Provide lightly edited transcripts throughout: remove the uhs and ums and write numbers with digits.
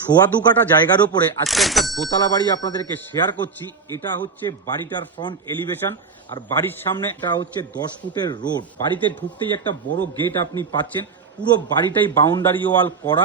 সোয়া 2 কাঠা জায়গার উপরে আজকে একটা দোতলা বাড়ি আপনাদেরকে শেয়ার করছি। এটা হচ্ছে বাড়িটার ফ্রন্ট এলিভেশন, আর বাড়ির সামনে এটা হচ্ছে 10 ফুটের রোড। বাড়িতে ঢুকতেই একটা বড় গেট আপনি পাচ্ছেন। পুরো বাড়িটাই বাউন্ডারি ওয়াল করা,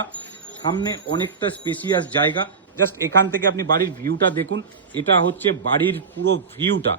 সামনে অনেকটা স্পেসিয়াস জায়গা। জাস্ট এখান থেকে আপনি বাড়ির ভিউটা দেখুন, এটা হচ্ছে বাড়ির পুরো ভিউটা।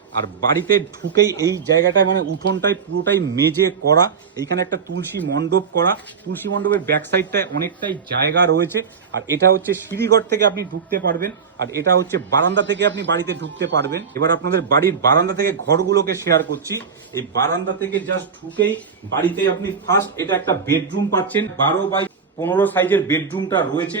আর বাড়িতে ঢুকেই এই জায়গাটায় মানে উঠোনটাই পুরোটাই মেজে করা, এইখানে একটা তুলসী মণ্ডপ করা, তুলসী মণ্ডপের ব্যাক সাইডটায় অনেকটাই জায়গা রয়েছে। আর এটা হচ্ছে সিঁড়িঘর থেকে আপনি ঢুকতে পারবেন, আর এটা হচ্ছে বারান্দা থেকে আপনি বাড়িতে ঢুকতে পারবেন। এবার আপনাদের বাড়ির বারান্দা থেকে ঘরগুলোকে শেয়ার করছি। এই বারান্দা থেকে জাস্ট ঢুকেই বাড়িতে আপনি ফার্স্ট এটা একটা বেডরুম পাচ্ছেন, 12x15 সাইজের বেডরুমটা রয়েছে।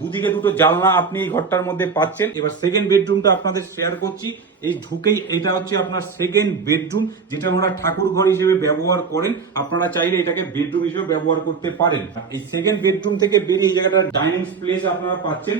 দুদিকে দুটো জানলা আপনি এই ঘরটার মধ্যে পাচ্ছেন। এবার সেকেন্ড বেডরুমটা আপনাদের শেয়ার করছি। এই ঢুকেই এটা হচ্ছে আপনার সেকেন্ড বেডরুম, যেটা আমরা ঠাকুর ঘর হিসেবে ব্যবহার করেন। আপনারা চাইলে এটাকে বেডরুম হিসেবে ব্যবহার করতে পারেন। এই সেকেন্ড বেডরুম থেকে বেরিয়ে এই জায়গাটা ডাইনিং প্লেস আপনারা পাচ্ছেন,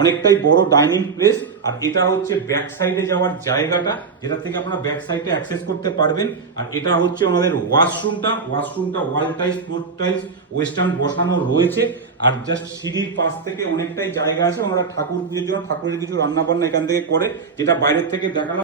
অনেকটাই বড় ডাইনিং প্লেস। আর এটা হচ্ছে ব্যাক সাইডে যাওয়ার জায়গাটা, যেটা থেকে আপনারা ব্যাক সাইডে অ্যাক্সেস করতে পারবেন। আর এটা হচ্ছে ওনাদের ওয়াশরুমটা wall tiles, floor tiles, western বসানো রয়েছে। আর জাস্ট সিঁড়ির পাশ থেকে অনেকটাই জায়গা আছে। ওনারা ঠাকুর পুজোর জন্য ঠাকুরের কিছু রান্না বান্না এখান থেকে করে, যেটা বাইরের থেকে দেখালাম।